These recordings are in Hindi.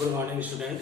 Good morning student.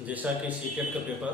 जैसा कि सीटेट का पेपर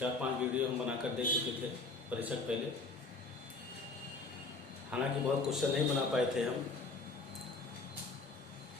4-5 वीडियो हम बनाकर दे चुके थे परीक्षा के पहले। हालांकि बहुत क्वेश्चन नहीं बना पाए थे हम,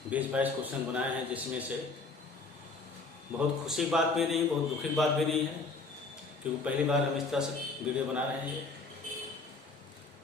20-22 क्वेश्चन बनाए हैं, जिसमें से बहुत खुशी की बात भी नहीं, बहुत दुखी की बात भी नहीं है, क्योंकि पहली बार हम इस तरह से वीडियो बना रहे हैं।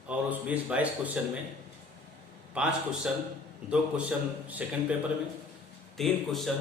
और उस 20-22 क्वेश्चन में 5 क्वेश्चन, 2 क्वेश्चन सेकंड पेपर में, 3 क्वेश्चन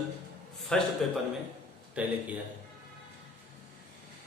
फर्स्ट पेपर में टैली किया है।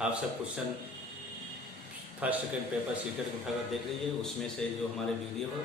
आप सब question first second paper CTET को उठाकर देख लीजिए, उसमें से जो हमारे वीडियो है।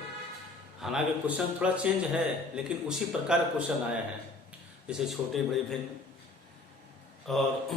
हालांकि क्वेश्चन थोड़ा चेंज है, लेकिन उसी प्रकार क्वेश्चन आया है, जैसे छोटे बड़े भिन्न, और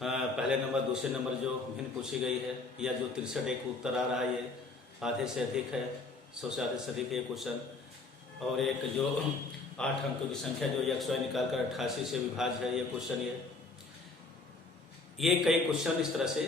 पहले नंबर दूसरे नंबर जो भिन्न पूछी गई है, या जो 63 एक उत्तर आ रहा है, ये आधे से अधिक है, 100 से आधे से अधिक है क्वेश्चन। और एक जो 8 अंकों की संख्या जो 100 निकालकर 88 से विभाज्य है, ये क्वेश्चन। ये कई क्वेश्चन इस तरह से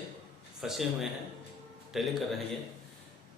फंसे हुए हैं, टैली कर रहे हैं,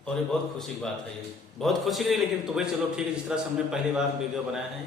और ये बहुत खुशी की बात है। ये बहुत खुशी की, लेकिन तो भाई चलो ठीक है, जिस तरह से हमने पहली बार वीडियो बनाया है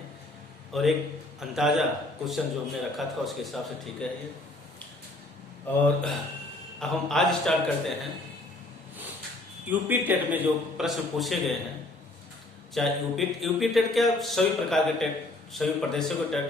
और एक अंदाजा क्वेश्चन जो हमने रखा था उसके हिसाब से ठीक है ये। और अब हम आज स्टार्ट करते हैं। यूपी टेट में जो प्रश्न पूछे गए हैं, चाहे यूपी टेट क्या, सभी प्रकार के टेट, सभी प्रदेशों के टेट,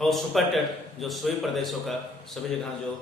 और सुपर टेट जो सभी प्रदेशों का सभी जगह जो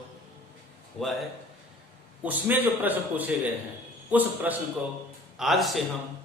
हुआ है, उसमें जो प्रश्न पूछे गए हैं, उस प्रश्न को आज से हम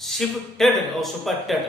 सिर्फ टेट और सुपर टेट,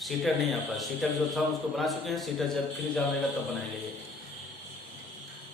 सीटेट नहीं आता, सीटेट जो था उसको बना चुके हैं, सीटेट जब फिर एग्जाम रहेगा तब बनाएंगे ये।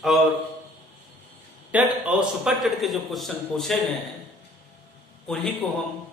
और टेट और सुपर टेट के जो क्वेश्चन पूछे गए हैं, उन्हीं को हम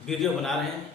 वीडियो बना रहे हैं,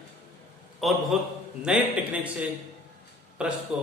और बहुत नए टेक्निक से प्रश्न को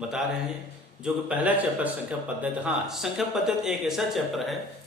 बता रहे हैं। जो कि पहला चैप्टर संख्या पद्धति, हाँ, संख्या पद्धति एक ऐसा चैप्टर है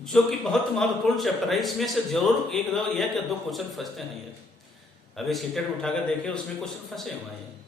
जो कि बहुत महत्वपूर्ण चैप्टर है। इसमें से जरूर एक या 2 क्वेश्चन फंसते हैं। ये अभी सीटेट उठाकर देखिए, उसमें क्वेश्चन फंसे हुए हैं।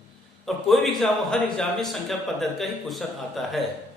और कोई भी एग्जाम हो, हर एग्जाम में संख्या पद्धति का ही क्वेश्चन आता है।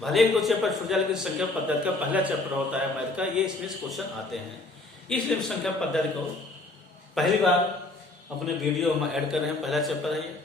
भले 1-2 चैप्टर छूट जाए, लेकिन संख्या पद्धति का पहला चैप्टर होता है मैथ का, ये इसमें से क्वेश्चन आते हैं। इसलिए संख्या पद्धति को पहली बार अपने वीडियो में ऐड कर रहे हैं। पहला चैप्टर है ये।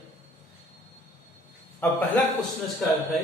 अब पहला क्वेश्चन इसका है,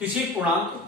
किसी पूर्णांक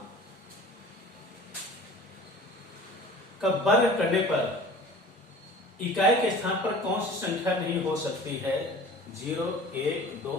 का वर्ग करने पर इकाई के स्थान पर कौन सी संख्या नहीं हो सकती है? 0, 1, 2।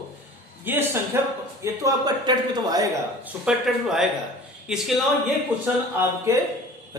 ये संख्या, ये तो आपका टेट में तो आएगा, सुपर टेट में आएगा। इसके अलावा ये क्वेश्चन आपके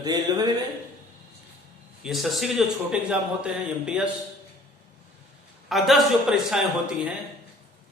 रेलवे में, ये एसएससी के जो छोटे एग्जाम होते हैं, एमटीएस, अदर्स जो परीक्षाएं होती हैं,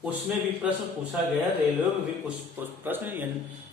उसमें भी प्रश्न पूछा गया। रेलवे में भी कुछ प्रश्न,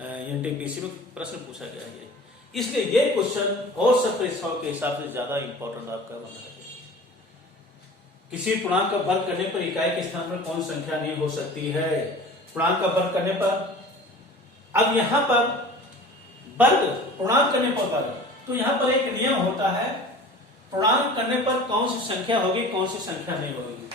एनटीपीसी में प्रश्न पूछा गया है। इसलिए ये क्वेश्चन और सब परीक्षाओं के हिसाब से ज्यादा इंपॉर्टेंट आपका बन रहा है। किसी पूर्णांक का वर्ग करने पर इकाई के स्थान पर कौन संख्या नहीं हो सकती है? पूर्णांक का वर्ग करने पर, अब यहां पर वर्ग, पूर्णांक करने पर वर्ग, तो यहां पर एक नियम होता है, पूर्णांक करने पर कौन सी संख्या होगी, कौन सी संख्या नहीं होगी।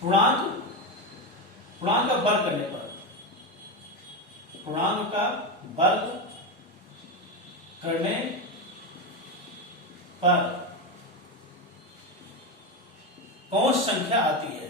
पूर्णांक का वर्ग करने पर, पूर्णांक का वर्ग करने पर कौन संख्या आती है?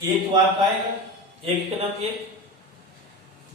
1 बार का आएगा, 1 के नाम 1,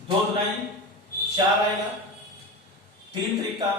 2 9 4 आएगा, 3 त्रिका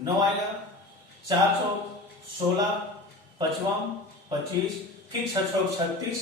9 आएगा, 4 चौक 16, 55 25, फिर 6 चौक 36,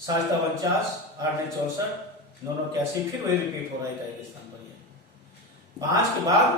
7 49, 8 9 64, 9 9 81, फिर वही रिपीट हो रहा है इकाई के स्थान पर। 5 के बाद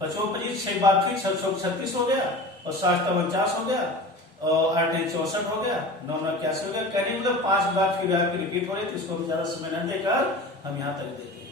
55 25, 6 बार फिर 6 चौक 36 हो गया, और 7 49 हो गया, और 8 9 64 हो गया, 9 9 81 हो गया। कहने मतलब 5 बार फिर यहाँ की रिपीट हो रही है, तो इसको भी ज्यादा समय न देकर हम यहां तक देते हैं।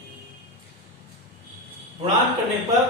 पूर्णांक करने पर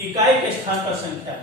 इकाई के स्थान पर संख्या,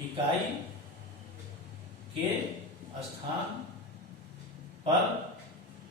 इकाई के स्थान पर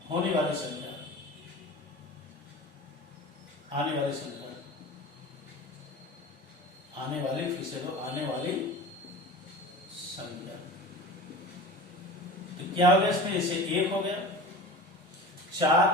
होने वाली संख्या, आने वाली संख्या, आने वाली, फिर से लो, आने वाली संख्या। तो क्या हो गया इसमें? जैसे 1 हो गया, 4,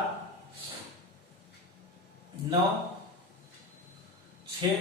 9, 6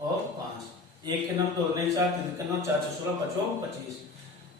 और 5। 1 के 9 2 9 4 3 के 9 4 6 16 5 25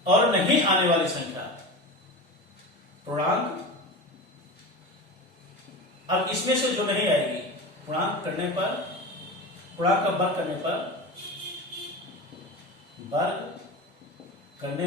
और नहीं आने वाली संख्या पूर्णांक। अब इसमें से जो नहीं आएगी पूर्णांक करने पर, पूर्णांक का वर्ग करने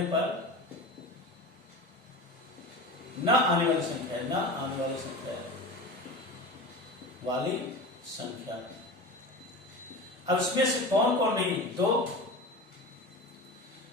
पर न आने वाली संख्या, न आने वाली संख्या। अब इसमें से कौन कौन नहीं? 2,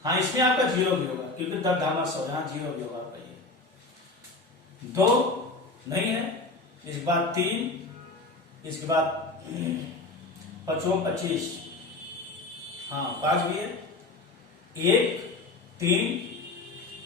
हाँ इसमें आपका 0 भी होगा क्योंकि 10 धामा 100, यहां 0 भी होगा आपका। ये 2 नहीं है, इसके बाद 3, इसके बाद 5 25, हाँ 5 भी है, 1 3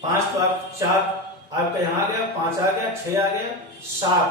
5 तो आप 4 आपका यहां आ गया, 5 आ गया, 6 आ गया, 7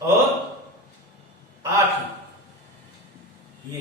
और 8। ये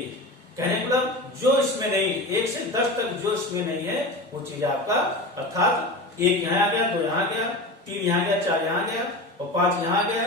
कहने का मतलब जो इसमें नहीं, 1 से 10 तक जो इसमें नहीं है वो चीज आपका, अर्थात 1 यहां आ गया, 2 यहां आ गया, 3 यहां आ गया, 4 यहां आ गया और 5 यहां आ गया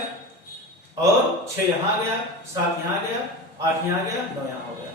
और 6 यहां आ गया, 7 यहां आ गया, 8 यहां आ गया, 9 यहां हो गया।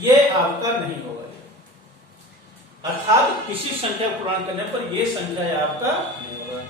ये आपका नहीं होगा, अर्थात किसी संख्या को पूर्ण करने पर यह संख्या आपका नहीं होगा।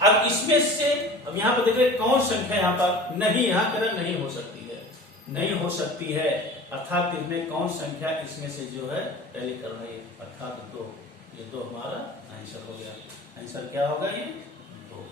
अब इसमें से अब यहां पर देखिए कौन संख्या यहां पर नहीं, यहां कर नहीं हो सकती है, नहीं हो सकती है, अर्थात इसमें कौन संख्या इसमें से जो है टैली कर रही है, अर्थात 2। ये 2 हमारा आंसर हो गया। आंसर क्या होगा? ये 2।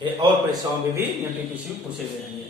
ये और परीक्षाओं में भी एमटीपीसी पूछे गए हैं। ये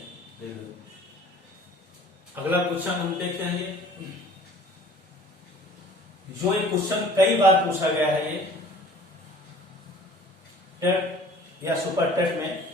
अगला क्वेश्चन हम देखते हैं। ये जो ये क्वेश्चन कई बार पूछा गया है, ये टेट या सुपर टेट में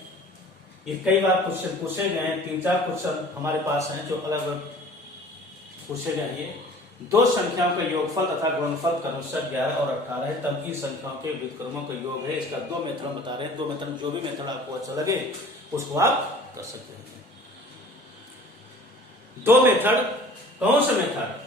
ये कई बार क्वेश्चन पूछे गए हैं। 3-4 क्वेश्चन हमारे पास हैं जो अलग अलग पूछे गए हैं। ये 2 संख्याओं का योगफल तथा गुणनफल क्रमशः 11 और 18 है, तब इन संख्याओं के व्युत्क्रमों का योग है। इसका 2 मेथड बता रहे हैं। 2 मेथड, जो भी मेथड आपको अच्छा लगे उसको आप कर सकते हैं। 2 मेथड, कौन सा मेथड?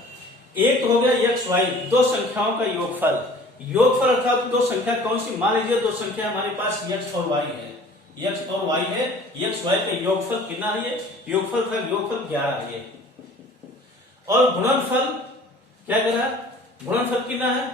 एक तो हो गया एक्स वाई, 2 संख्याओं का योगफल। योगफल अर्थात 2 संख्या कौन सी? मान लीजिए 2 संख्या हमारे पास एक्स और वाई है, एक्स और वाई है, एक्स वाई का योगफल कितना है? ये योगफल था, योगफल 11 है। और गुणनफल क्या कह रहा है? गुणनफल कितना है?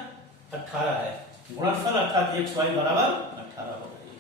18 है। गुणनफल अर्थात एक्स वाई बराबर 18 हो गई।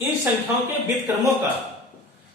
इन संख्याओं के व्युत्क्रमों का,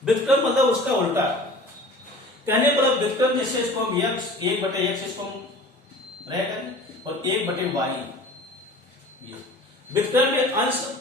व्युत्क्रम मतलब उसका उल्टा कहने पर, अब व्युत्क्रम जैसे इसको हम x 1/x इसको हम रहेगा और 1/y, ये व्युत्क्रम में अंश,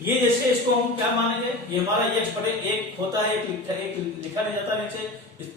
ये जैसे इसको हम क्या मानेंगे? ये हमारा x/1 होता है, एक लिखा नहीं जाता नीचे,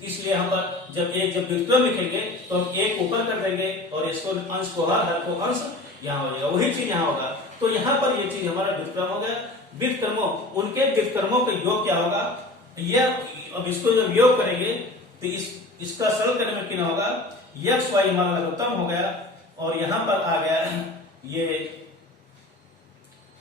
इसलिए हम जब व्युत्क्रम लिखेंगे तो हम 1 ऊपर कर देंगे और इसको अंश को हर को अंश यहाँ हो जाएगा, वही चीज यहाँ होगा। तो यहाँ पर ये चीज हमारा व्युत्क्रम हो गया। व्युत्क्रमों, उनके व्युत्क्रमों का योग क्या होगा? यह अब इसको जब योग करेंगे तो इसका सरल करने में कितना होगा? एक्स वाई हमारा लघुत्तम हो गया और यहां पर आ गया ये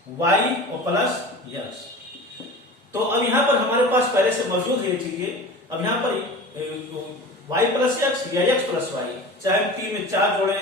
y और प्लस एक्स। तो अब यहां पर हमारे पास पहले से मौजूद है ये चीजें। अब यहां पर y प्लस एक्स या x प्लस वाई, चाहे 3 में 4 जोड़े,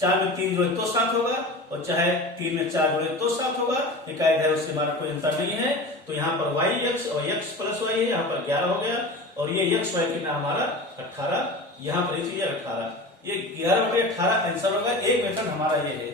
4 में 3 जोड़े तो 7 होगा और चाहे 3 में 4 जोड़े तो 7 होगा। इकाई है, उससे हमारा कोई अंतर नहीं है। तो यहाँ पर y x और x प्लस वाई है, यहाँ पर 11 हो गया और ये x y कितना हमारा 18, यहाँ पर ये चीज 18, ये 11/18 आंसर होगा। एक मेथड हमारा ये है।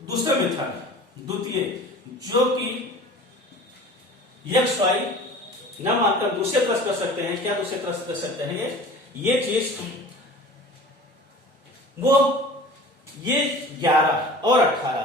दूसरा मेथड, द्वितीय, जो कि x y न मानकर दूसरे तरह कर सकते हैं। क्या दूसरे तरह कर सकते हैं? ये चीज वो ये 11 और 18,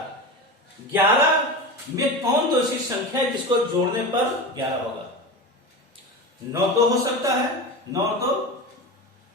11 में कौन तो ऐसी संख्या है जिसको जोड़ने पर 11 होगा? 9 2 हो सकता है, 9 2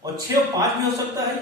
और 6 और 5 भी हो सकता है,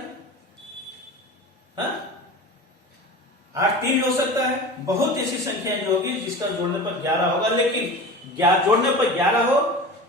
8 3 हो सकता है। बहुत ऐसी संख्याएं जो होगी जिसका जोड़ने पर 11 होगा, लेकिन जोड़ने पर 11 हो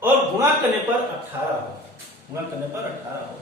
और गुणा करने पर 18 हो, गुणा करने पर 18 हो।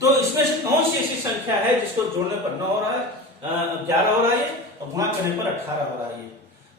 तो इसमें से कौन सी ऐसी संख्या है जिसको जोड़ने पर 9 हो रहा है, 11 हो रहा है और गुणा करने पर 18 हो रहा है?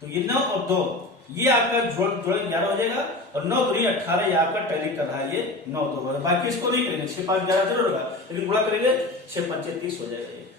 तो ये 9 और 2 ये आपका जोड़े 11 हो जाएगा और 9 2 18 ये आपका टैली कर रहा है, ये 9 2 होगा। बाकी इसको नहीं करेंगे, 6 5 11 जरूर होगा, लेकिन गुणा करेंगे 6 5 30 हो जाएगा। ये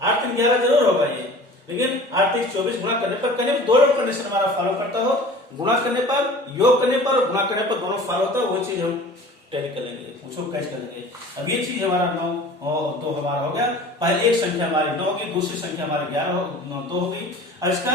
8 3 11 जरूर होगा ये, लेकिन 8 3 24 गुणा करने पर कहीं 2 कंडीशन हमारा फॉलो करता हो गुणा करने पर, योग करने पर, गुणा करने पर दोनों फल होता है, वो चीज हम टैली कर लेंगे, उसको कैच कर लेंगे। अब ये चीज हमारा 9 और 2 हमारा हो गया। पहले एक संख्या हमारी 9 होगी, दूसरी संख्या हमारी 2 होगी। अब इसका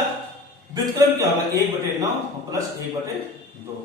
व्युत्क्रम क्या होगा, 1/9 प्लस 1/2।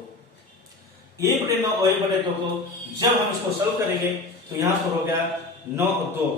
1/9 और 1/2 को जब हम इसको सॉल्व करेंगे तो यहां पर हो गया 9 और 2,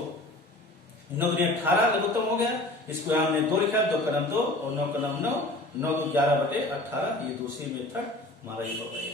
9 दूनी 18 लघुत्तम हो गया। इसको हमने 2 लिखा, 2 का नाम 2 और 9 का नाम 9, 9 को 11/18। ये दूसरी मेथड हमारा ये होगा। ये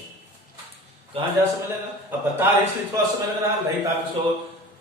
कहां जा समय लगा, अब बता रहे इसलिए थोड़ा समय लग रहा है, नहीं तो आप इसको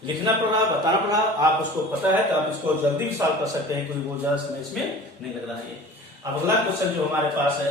लिखना पड़ रहा, बताना पड़ रहा, आप उसको पता है तो आप इसको जल्दी भी सॉल्व कर सकते हैं, कोई बहुत ज्यादा समय इसमें नहीं लग रहा है। अब अगला क्वेश्चन जो हमारे पास है,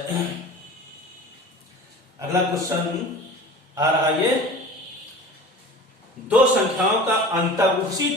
अगला क्वेश्चन आ रहा है, ये दो संख्याओं का अंतर उसी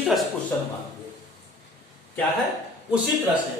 तरह से क्वेश्चन मांगिए। क्या है, उसी तरह से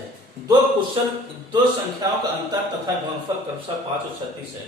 दो संख्याओं का अंतर तथा गुणनफल क्रमशः 5 और 36 है।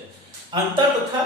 अंतर तथा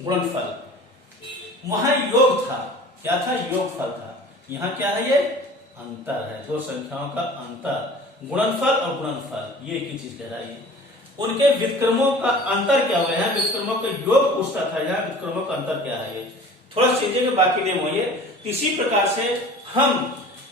गुणनफल, वहां योग था, क्या था, योगफल था। यहां क्या है, ये अंतर है, दो संख्याओं का अंतर, गुणनफल और गुणनफल, ये एक ही चीज कह रहा है। उनके व्युत्क्रमों का अंतर क्या हुआ है, व्युत्क्रमों का योग पूछता था, यहाँ व्युत्क्रमों का अंतर क्या है, ये थोड़ा सीखिएगा, बाकी नहीं हुई है। इसी प्रकार से हम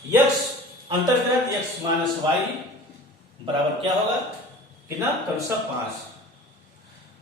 x अंतर करें तो x माइनस वाई बराबर क्या होगा, कितना, क्रमशः 5,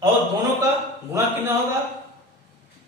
और दोनों का गुणा कितना होगा,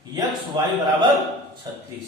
x y बराबर 36,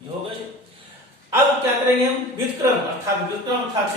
ये होगा। अब क्या करेंगे हम, व्युत्क्रम अर्थात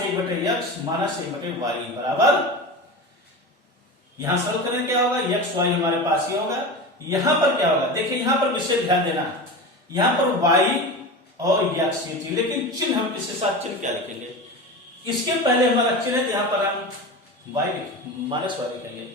1/x माइनस 1/y बराबर, यहां सरल करें क्या होगा, x y हमारे पास ये होगा। यहां पर क्या होगा, देखिए यहां पर विशेष ध्यान देना, यहां पर y और x ये चीज, लेकिन चिन्ह हम किसके साथ, चिन्ह क्या लिखेंगे, इसके पहले हमारा चिन्ह है, यहां पर हम y माइनस y लिखेंगे।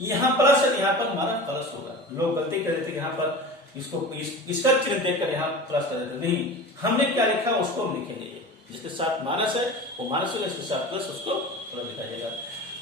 यहां प्लस है, यहां पर हमारा प्लस होगा। लोग गलती कर देते यहां पर इसको इसका चिन्ह देखकर यहां प्लस कर देते, नहीं, हमने क्या लिखा उसको हम लिखेंगे, जिसके साथ माइनस है वो माइनस होगा, इसके साथ प्लस उसको प्लस लिखा जाएगा।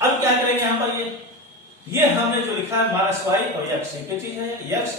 अब क्या करेंगे, यहां पर ये हमने जो लिखा है माइनस वाई और एक्स एक ही चीज है, x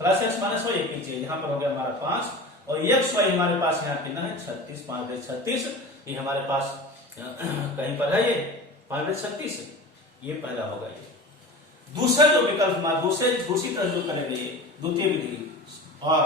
plus x minus y एक ही चीज, यहाँ पर हो गया हमारा 5 और एक्स वाई हमारे पास यहाँ कितना है 36, 5/36, ये हमारे पास कहीं पर है, ये 5/36, ये पहला होगा। ये दूसरा जो विकल्प हमारा दूसरी तरह जो करेंगे, ये द्वितीय विधि और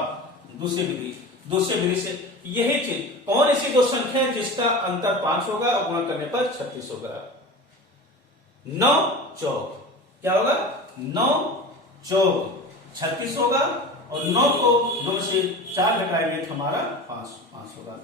दूसरी विधि से यही चीज, कौन ऐसी दो संख्या है जिसका अंतर 5 होगा और गुणा करने पर 36 होगा, 9 चौक क्या होगा, 9 चौक 36 होगा, और 9 को 2 से 4 घटाएंगे तो हमारा 5 होगा।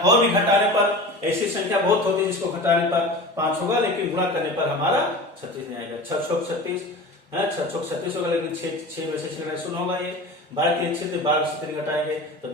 और भी घटाने पर ऐसी संख्या बहुत होती है जिसको घटाने पर 5 होगा, लेकिन गुणा करने पर हमारा 36 नहीं आएगा। 6 चौक 36 है, 6 चौक 36 होगा, लेकिन 6 में से 6 शून्य होगा, ये 12 के 6 12 से 3 घटाएंगे तो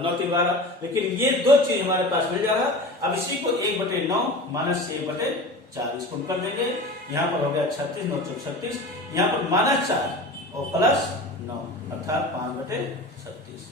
9 3 12, लेकिन ये दो चीज हमारे पास मिल जाएगा। अब इसी को 1/9 माइनस 1/4 इसको कर देंगे, यहाँ पर हो गया 36, 9 चौक 36, यहाँ पर माइनस 4 और प्लस 9 अर्थात 5/36।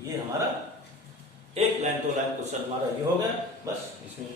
ये हमारा एक लाइन 2 लाइन क्वेश्चन हमारा ये हो गया बस इसमें।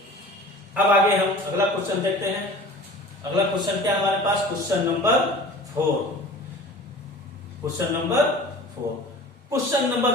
अब आगे हम अगला क्वेश्चन देखते हैं। अगला क्वेश्चन क्या हमारे पास, question number 4। Question number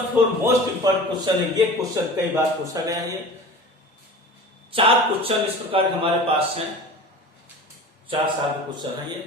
4 most important question है। ये क्वेश्चन कई बार पूछा गया है। ये 4 क्वेश्चन इस प्रकार हमारे पास हैं, 4 साल के क्वेश्चन है। ये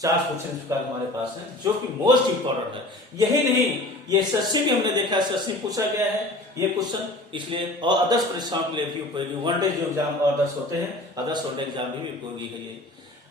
4 क्वेश्चन इस प्रकार हमारे पास हैं जो कि मोस्ट इंपॉर्टेंट है। यही नहीं, ये एसएससी भी हमने देखा है, एसएससी पूछा गया है ये क्वेश्चन, इसलिए और अदर्स परीक्षाओं के लिए भी उपयोगी, वनडे जो एग्जाम और अदर्स होते हैं, अदर्स वनडे एग्जाम भी उपयोगी है ये।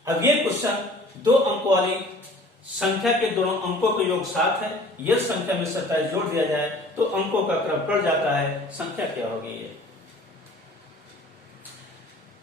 अब ये क्वेश्चन 2 अंकों वाली संख्या के दोनों अंकों का योग 7 है। यह संख्या में 27 जोड़ दिया जाए तो अंकों का क्रम बढ़ जाता है, संख्या क्या होगी ये।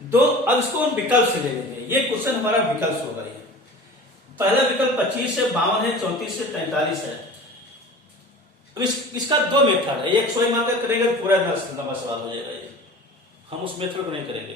अब इसको हम विकल्प से ले लेंगे। ये क्वेश्चन हमारा विकल्प होगा। ये पहला विकल्प 25 से 52 है, 34 से 43 है। अब इसका 2 मेथड है, एक सोई मांगा करेंगे पूरा लंबा सवाल हो जाएगा। ये हम उस मेथड को नहीं करेंगे,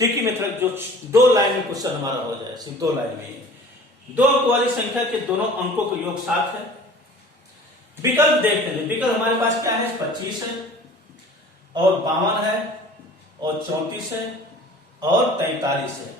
ट्रिकी मेथड जो 2 लाइन में क्वेश्चन हमारा हो जाए, सिर्फ 2 लाइन में। 2 अंक वाली संख्या के दोनों अंकों का योग 7 है। विकल्प देखते हैं, विकल्प हमारे पास क्या है, 25 है और 52 है और 34 है और 43 है।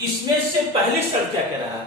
इसमें से पहली शर्त क्या कह रहा है,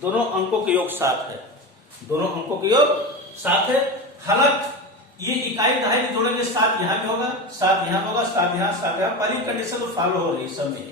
दोनों अंकों के योग 7 है, दोनों अंकों के योग 7 है। हालांकि ये इकाई दहाई में जोड़ेंगे, 7 यहां भी होगा, 7 यहां होगा, 7 यहां, 7 यहां। पहली कंडीशन फॉलो हो रही, सब में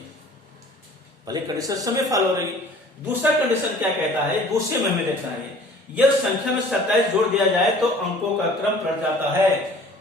पहली कंडीशन समय फॉलो हो रही। दूसरा कंडीशन क्या कहता है, दूसरे में हमें देखना है, यदि संख्या में 27 जोड़ दिया जाए तो अंकों का क्रम पलट जाता है।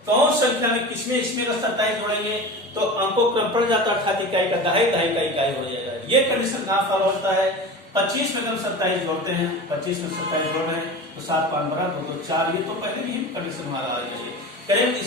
कौन संख्या में किसमें इसमें 27 जोड़ेंगे तो अंकों क्रम पलट जाता है, अर्थात इकाई का दहाई दहाई का इकाई हो जाएगा। ये कंडीशन कहां फॉलो होता है, 25 में अगर 27 जोड़ते हैं, 25 में 27 जोड़ रहे हैं तो 7 5 12 2 2 4, ये तो पहले ही कंडीशन हमारा आ गया। करेंगे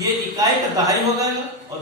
ये इकाई का दहाई होगा और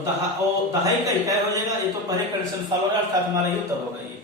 दहाई का इकाई हो जाएगा, ये तो पहले कंडीशन फॉलो होगा, अर्थात हमारा ये उत्तर होगा ये।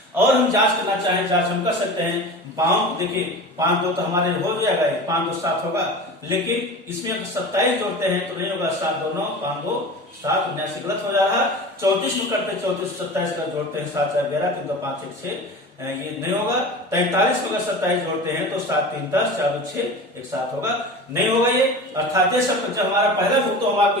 और हम जांच करना चाहें, जांच हम कर सकते हैं, बाउंड देखिए 5 2 तो हमारे हो जाएगा, 5 2 7 होगा, लेकिन इसमें अगर 27 जोड़ते हैं तो नहीं होगा, 7 2 9 5 2 7, 79 गलत हो जा रहा। 34 में करते 34 27 का जोड़ते हैं 7 4 11 3 2 5 1 6, ये नहीं होगा। 43 में अगर 27 जोड़ते हैं तो 7 3 10 4 2 6 1 7 होगा, नहीं होगा ये। अर्थात ये सब जब हमारा पहला ग्रुप, तो हम आपको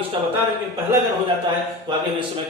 इसका बता रहे हैं, पहला अगर हो जाता है तो आगे में समय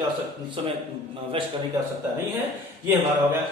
वेस्ट करने की आवश्यकता नहीं है, ये हमारा हो गया।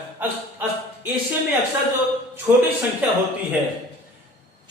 ऐसे में अक्सर जो छोटी संख्या होती है,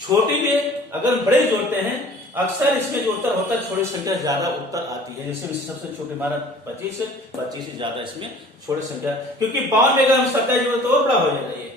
छोटी में अगर बड़े जोड़ते हैं, अक्सर इसमें जो उत्तर होता है छोटी संख्या ज्यादा उत्तर आती है। जैसे सबसे छोटे हमारा 25 है, 25 से ज्यादा इसमें छोटी संख्या, क्योंकि 52 में अगर हम 27 जोड़े तो और बड़ा हो जाएगा, ये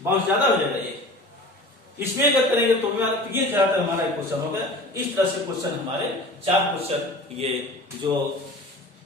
52 ज्यादा हो जाएगा ये। इसमें अगर करेंगे तो ये ज्यादातर हमारा क्वेश्चन होगा। इस तरह से क्वेश्चन हमारे 4 क्वेश्चन, ये जो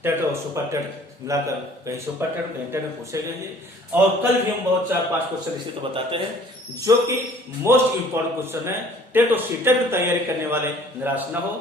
टेट और सुपर टेट मिलाकर, कहीं सुपर टेट कहीं टेट में पूछे गए हैं। और कल भी हम बहुत 4-5 क्वेश्चन इसी तो बताते हैं, जो कि मोस्ट इंपॉर्टेंट क्वेश्चन है। टेट और सीटेट की तैयारी करने वाले निराश न हो,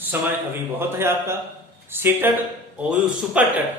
समय अभी बहुत है आपका। सीटेट और सुपर टेट,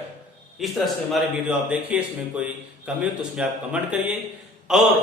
इस तरह से हमारे वीडियो आप देखिए, इसमें कोई कमी हो तो उसमें आप कमेंट करिए, और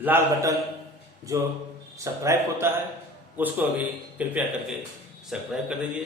लाल बटन जो सब्सक्राइब होता है उसको अभी कृपया करके सब्सक्राइब कर दीजिए।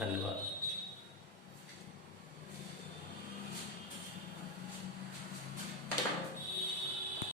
धन्यवाद।